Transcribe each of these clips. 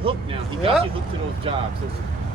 hooked now. He got you hooked to those jobs. So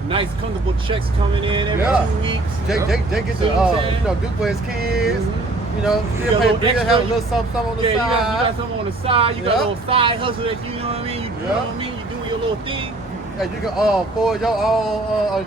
nice, comfortable checks coming in every 2 weeks. Jay gets to do for his kids. You know, still pay bills, have a little something on the side. You got something on the side. You got a little side hustle that you know what I mean. You know what I mean. You doing your little thing. And you can forge your own,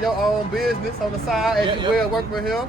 your own business on the side as you will work for him.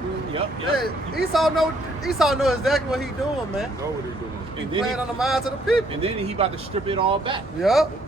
Esau know exactly what he doing, man. Know what he doing. He playing on the minds of the people. And then he about to strip it all back.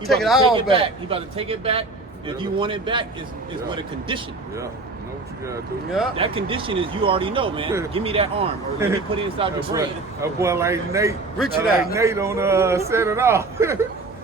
Take it all back. He about to take it back. If you want it back, it's with a condition. Know what you gotta do. That condition is you already know, man. Give me that arm, or let me put it inside your brain. That boy like Nate. Reach it out. Like Nate on Set It Off.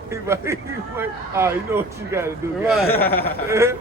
He like, you know what you gotta do. Right.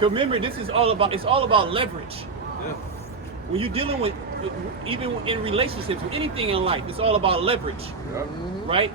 Remember, it's all about leverage. When you're dealing with, even in relationships, with anything in life, it's all about leverage, right?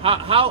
How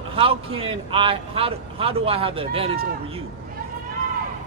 do I have the advantage over you?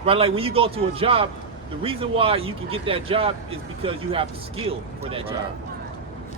Right, like when you go to a job, the reason why you can get that job is because you have the skill for that job.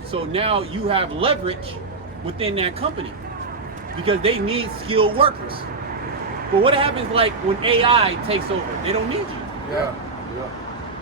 So now you have leverage within that company because they need skilled workers. But what happens like when AI takes over? They don't need you.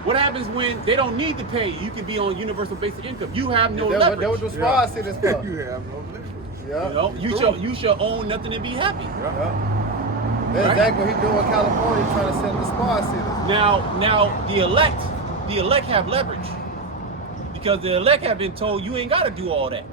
What happens when they don't need to pay you? You can be on universal basic income. You have no leverage. That was the SPA said this stuff. You have no leverage. You know, you shall own nothing and be happy. That's exactly what he's doing in California, trying to send the SPA cities. Now the elect have leverage because the elect have been told you ain't got to do all that.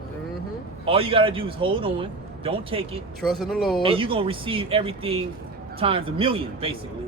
All you got to do is hold on, don't take it, trust in the Lord, and you're gonna receive everything times 1,000,000, basically.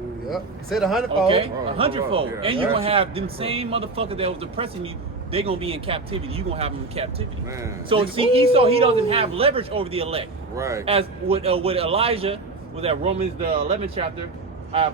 Said 100-fold. Okay, 100-fold, and you're gonna have them same motherfucker that was oppressing you. They're gonna be in captivity. You're gonna have them in captivity. So see, Esau, he doesn't have leverage over the elect. Right. As with Elijah, with that Romans the 11th chapter, I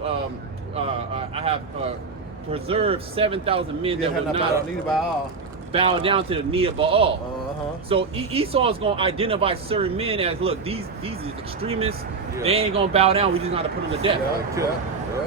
have preserved 7,000 men that will not bow down to the knee of Baal. So Esau is gonna identify certain men as, look, these are extremists. They ain't gonna bow down. We just gotta put them to death.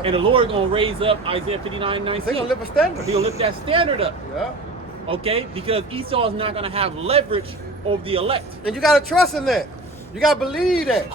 And the Lord gonna raise up Isaiah 59:19. They're gonna lift a standard. He'll lift that standard up. Okay, because Esau is not gonna have leverage over the elect. And you gotta trust in that. You gotta believe that.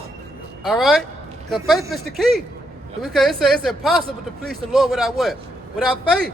All right? Because faith is the key. Because it says it's impossible to please the Lord without what? Without faith.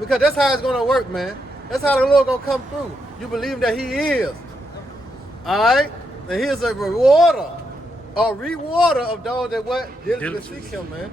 Because that's how it's gonna work, man. That's how the Lord gonna come through. You believe that He is. All right? And He is a rewarder of those that what? Diligently seek Him, man.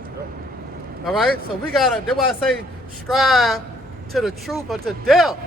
All right? So we gotta, that's why I say strive to the truth or to death.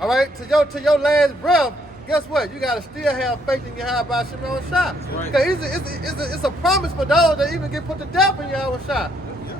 All right? To your last breath, guess what? You gotta still have faith in Yahweh Shemel Shah. Because it's a promise for those that even get put to death in Yahweh Shah.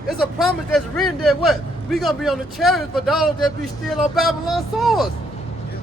It's a promise that's written there what? We gonna be on the chariots for those that be still on Babylon's swords.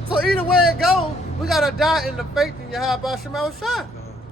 So either way it goes, we gotta die in the faith in Yahweh Shemel Shah.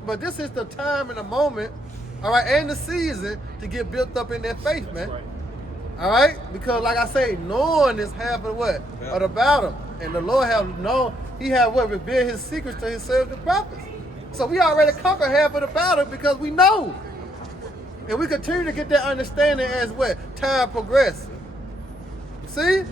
But this is the time and the moment, all right, and the season to get built up in that faith, man. All right? Because like I say, knowing is half of what? Of the battle. And the Lord have known, He have what? Revealed His secrets to His servants and prophets. So we already conquered half of the battle because we know. And we continue to get that understanding as what? Time progresses. See?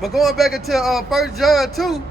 But going back into 1 John 2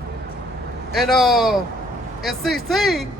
and 16,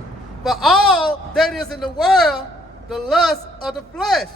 for all that is in the world, the lust of the flesh,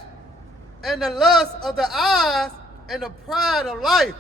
and the lust of the eyes, and the pride of life.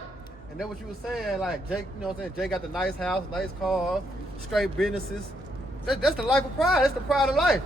And that's what you were saying, like Jake, you know what I'm saying? Jake got the nice house, nice car, straight businesses. That's the life of pride. That's the pride of life.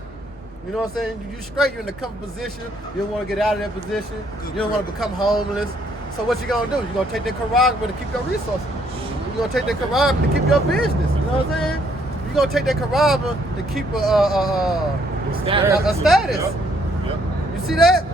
You know what I'm saying? You straight, you're in the comfortable position. You don't want to get out of that position. You don't want to become homeless. So what you gonna do? You're gonna take that Karagma to keep your resources. You're gonna take that Karagma to keep your business. You know what I'm saying? You're gonna take that Karagma to keep a status. You see that?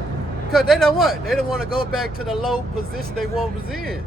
Because they don't want. They don't want to go back to the low position they once was in.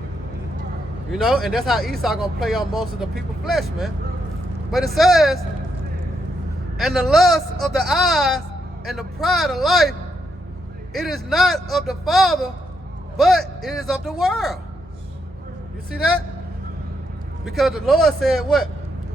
You know, and that's how Esau gonna play on most of the people's flesh, man. But it says, and the lust of the eyes and the pride of life, it is not of the Father, but it is of the world. You see that? Because the Lord said what?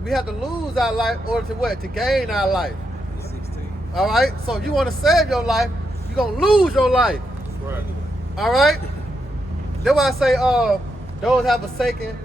We have to lose our life in order to what? To gain our life. 16. All right? So if you want to save your life, you're going to lose your life. Right. All right? That's why I say those have forsaken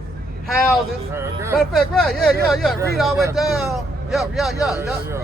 houses. Matter of fact, right, yeah. Read all the way down Yeah. Read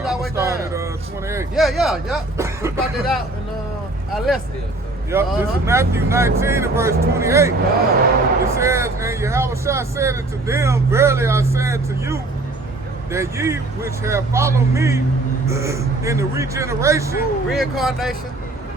our way Started down. 28. Yeah. We brought that out in our lesson. Yep, this is Matthew 19 and verse 28. Uh-huh. It says, and Yahushua said unto them, verily I say unto you, that ye which have followed me in the regeneration, Reincarnation.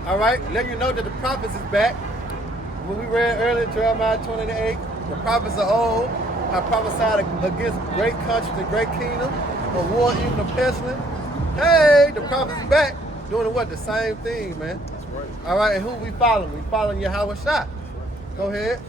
All right. Let you know that the prophets is back. When we read earlier, Jeremiah 28, the prophets of old have prophesied against great countries and great kingdoms, a war, even a pestilence. Hey, the prophets is back. Doing what? The same thing, man. That's right. All right, and who we following? We following Yahushua. Go ahead.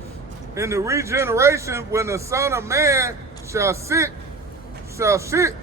In the regeneration, when the Son of Man shall sit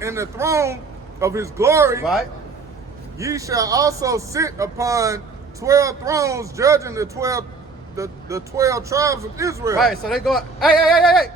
in the throne of his glory, Right? ye shall also sit upon 12 thrones, judging the 12 tribes of Israel. Right, so they going, hey.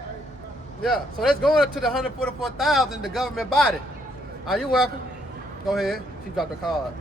Yeah, so that's going to the 144,000, the government body. Are you welcome? Go ahead. She dropped the card.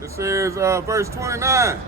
It says, verse 29.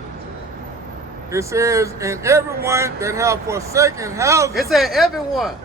It says, and everyone that have forsaken houses. It said everyone.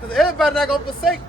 Because everybody not going to forsake,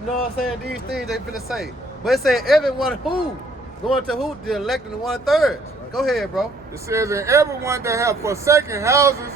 you know what I'm saying, these things they finna say. But it said everyone who? Going to who? The elect and the 1/3. Go ahead, bro. It says, and everyone that have forsaken houses,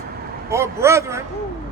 or brethren,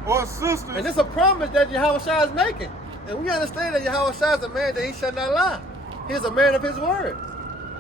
or sisters. And it's a promise that Yahushua is making. And we understand that Yahushua is a man that he shall not lie. He's a man of his word.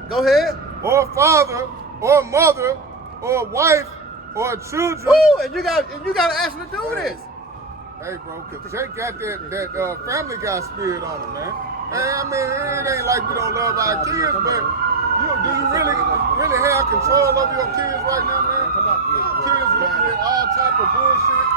Go ahead. Or father, or mother, or wife, or children. Woo! And you got to actually do this. Hey, bro, because Jake got that Family Guy spirit on him, man. Hey, I mean, it ain't like we don't love our kids, but do you really have control over your kids right now, man? Kids looking at all type of bullshit.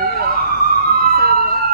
Yeah. You said it right.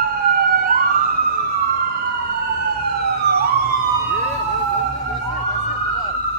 Yeah, that's it.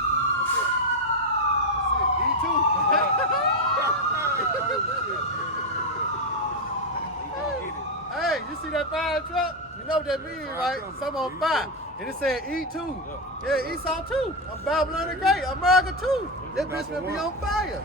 Hey, you see that fire truck? You know what that means, right? Some on fire. And it said E2. Yeah, Esau too. I'm Babylon the Great. America too. That bitch will be on fire.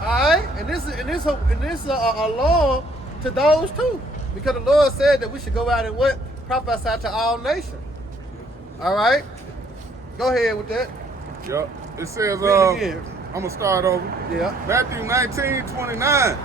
All right, and this is a law to those too, because the Lord said that we should go out and what? Prophesy to all nations. All right, go ahead with that. Yep. It says, Read it again. I'm going to start over. Yeah. Matthew 19:29.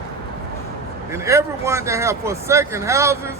And everyone that have forsaken houses,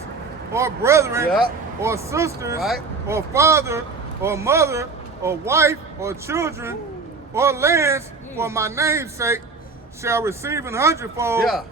or brethren, Yeah. or sisters, Right. or father, or mother, or wife, or children, or lands, for my name's sake, shall receive an hundredfold, Yeah.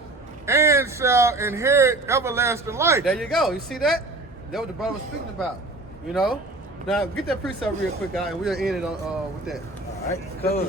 and shall inherit everlasting life. There you go. You see that? That's what the brother was speaking about. You know. Now get that precept real quick, guys, and we'll end it on with that. All right. Cool.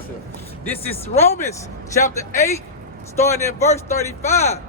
This is Romans chapter 8, starting at verse 35.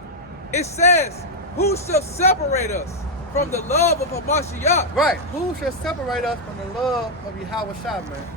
It says, who shall separate us from the love of Hamashiach? Right. Who shall separate us from the love of Yahushua, man?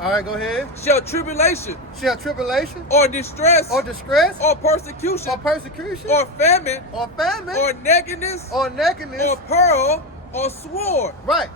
All right, go ahead. Shall tribulation, Shall tribulation, or distress, or distress, or persecution, or persecution, or famine, or famine, or nakedness, or nakedness, or peril, or sword? right.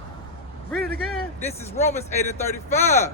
Read it again. This is Romans 8 and 35.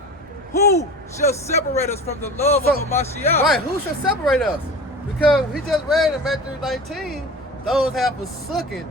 Who shall separate us from the love of Hamashiach? Right, who shall separate us? Because we just read in Matthew 19, those have forsaken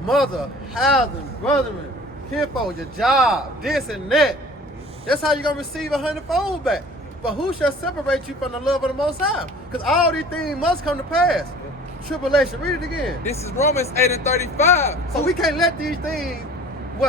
mother, housing, brethren, kinfolk, your job, this and that. That's how you're going to receive 100-fold back. But who shall separate you from the love of the Most High? Because all these things must come to pass. Tribulation. Read it again. This is Romans 8 and 35. So we can't let these things,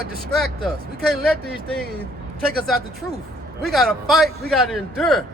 distract us. We can't let these things take us out the truth. We got to fight. We got to endure.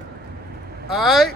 All right?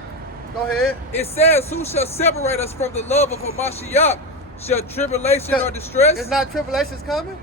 Go ahead. It says, who shall separate us from the love of Hamashiach? Shall tribulation or distress? It's not tribulation's coming.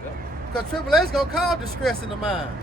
Because tribulation's going to cause distress in the mind.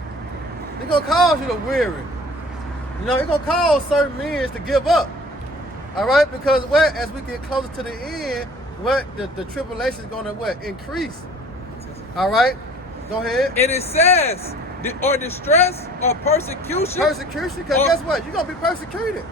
It's going to cause you to weary. You know, it's going to cause certain men to give up. All right? Because as we get closer to the end, the tribulation is going to increase. All right? Go ahead. And it says, or distress or persecution. Persecution, because guess what? You're going to be persecuted.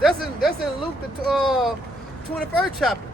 That's in Luke, the 21st chapter.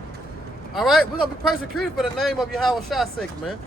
All right? We're going to be persecuted for the name of Yahushua's sake, man.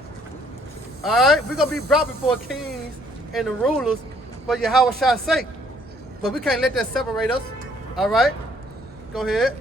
All right? We're going to be brought before kings and the rulers for Yahushua's sake. But we can't let that separate us. All right? Go ahead.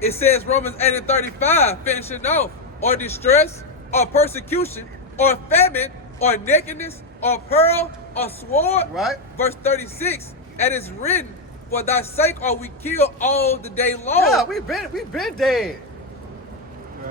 It says Romans 8 and 35, finishing off, or distress or persecution or famine, or nakedness, or peril, or sword. Right. Verse 36, and it's written, for thy sake are we killed all the day long. Yeah, we been dead.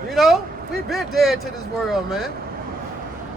You know, we been dead to this world, man.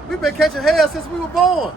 We've been catching hell since we were born.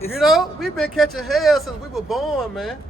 You know, we've been catching hell since we were born, man.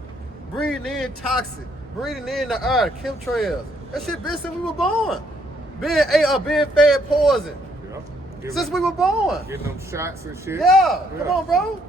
Breathing in toxic, breathing in the air, chemtrails. That shit been since we were born. Being fed poison since we were born. Getting them shots and shit. Yeah, come on, bro.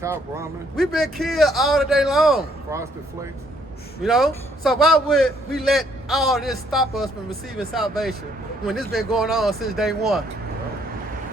Top ramen, We've been killed all the day long. Frosted Flakes. You know? So why would we let all this stop us from receiving salvation when this been going on since day one?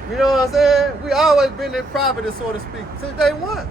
You know what I'm saying? We always been in providence, so to speak, since day one.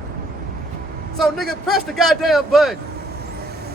So nigga, press the goddamn button.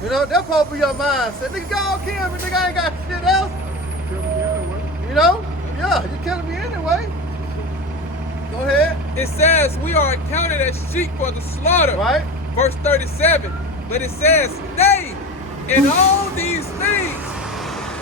You know, that's supposed to be your mindset. Nigga, y'all kill me, nigga, I ain't got shit else. Kill me anyway. You know? Yeah, you killing me anyway. Go ahead. It says we are accounted as sheep for the slaughter. Right. Verse 37. But it says, nay, in all these things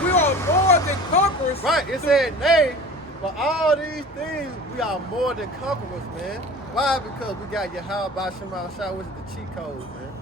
we are more than conquerors. Right, it said, nay, for all these things, we are more than conquerors, man. Why? Because we got Yahweh Shema Shah, which is the cheat code, man.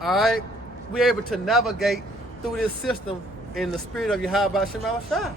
All right? We're able to navigate through this system in the spirit of Yahweh Shema Shah.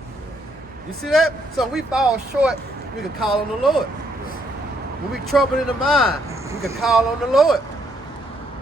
You see that? So we fall short, we can call on the Lord. When we trouble in the mind, we can call on the Lord.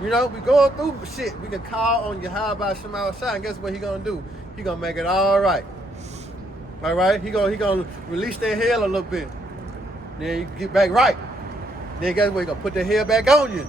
You know, we going through shit, we can call on Yahweh Shema Shah, and guess what he gonna do? He gonna make it all right. All right? He gonna release that hell a little bit. Then you get back right. Then guess what? He gonna put that hell back on you.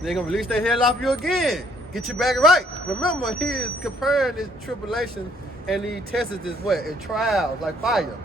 Then he gonna release that hell off you again. Get you back right. Remember, he is comparing this tribulation and these tests is what? And trials like fire.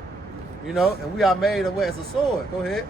You know, and we are made of what? As a sword. Go ahead.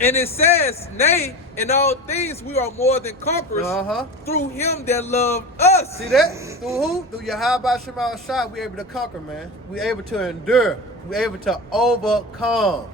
And it says, nay, in all things we are more than conquerors through him that loved us. See that? Through who? Through Yahweh Shema Shah, we're able to conquer, man. We're able to endure. We're able to overcome.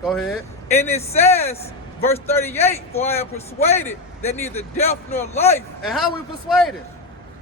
Go ahead. And it says, verse 38, for I am persuaded that neither death nor life. And how we persuaded?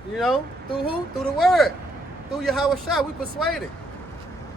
You know? Through who? Through the word. Through Yahweh Shah, we persuaded.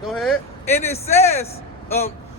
Go ahead. And it says,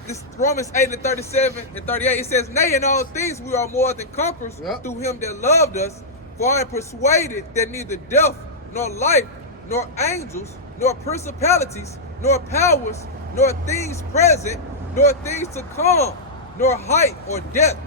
this Romans 8 and 37 and 38, it says, nay, in all things we are more than conquerors through him that loved us. For I am persuaded that neither death, nor life, nor angels, nor principalities, nor powers, nor things present, nor things to come, nor height or depth,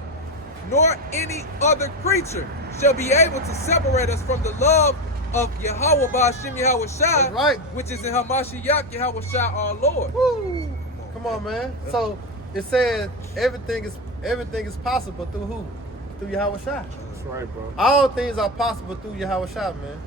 nor any other creature shall be able to separate us from the love of Yahweh Ba'ashem Yahweh Shai, which is in Hamashiach Yahweh Shai our Lord. Woo! Come on, man. So it says everything is possible through who? Through Yahweh Shai. That's right, bro. All things are possible through Yahweh Shai, man.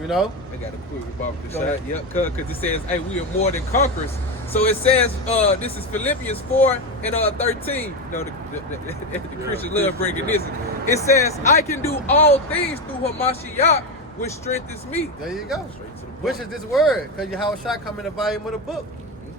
You know? I got to quickly about the shot. Yep, because it says, hey, we are more than conquerors. So it says, this is Philippians 4 and 13. You know, the Christians love bringing this. It says, I can do all things through Hamashiach, which strengthens me. There you go. Which is this word, because Yahweh Shai come in the volume of the book.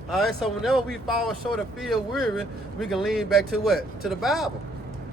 All right, so whenever we fall short of feel weary, we can lean back to what? To the Bible,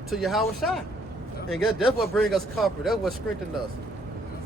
to Yahweh Shai. And that's what brings us comfort. That's what strengthens us.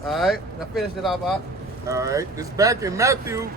All right, now finish it off. All right, it's back in Matthew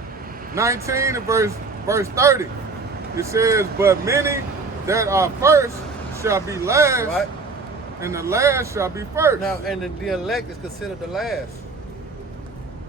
19 and verse 30. It says, but many that are first shall be last, and the last shall be first. Now, and the elect is considered the last.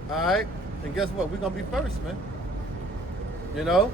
All right, and guess what? We're going to be first, man. You know?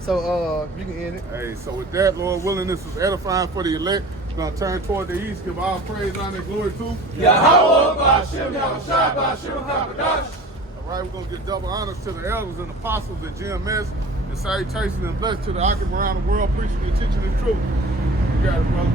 So, you can end it. Hey, so with that, Lord willing, this was edifying for the elect. We're going to turn toward the east, give all praise, honor, and glory to Yahweh Ba'ashem Yahweh Shai Ba'ashem HaKadosh. All right, we're going to give double honors to the elders and apostles at GMS, and salutations and blessings to the occupants around the world preaching and teaching the truth. You got it, brother.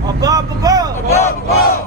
Above, above. Above, above.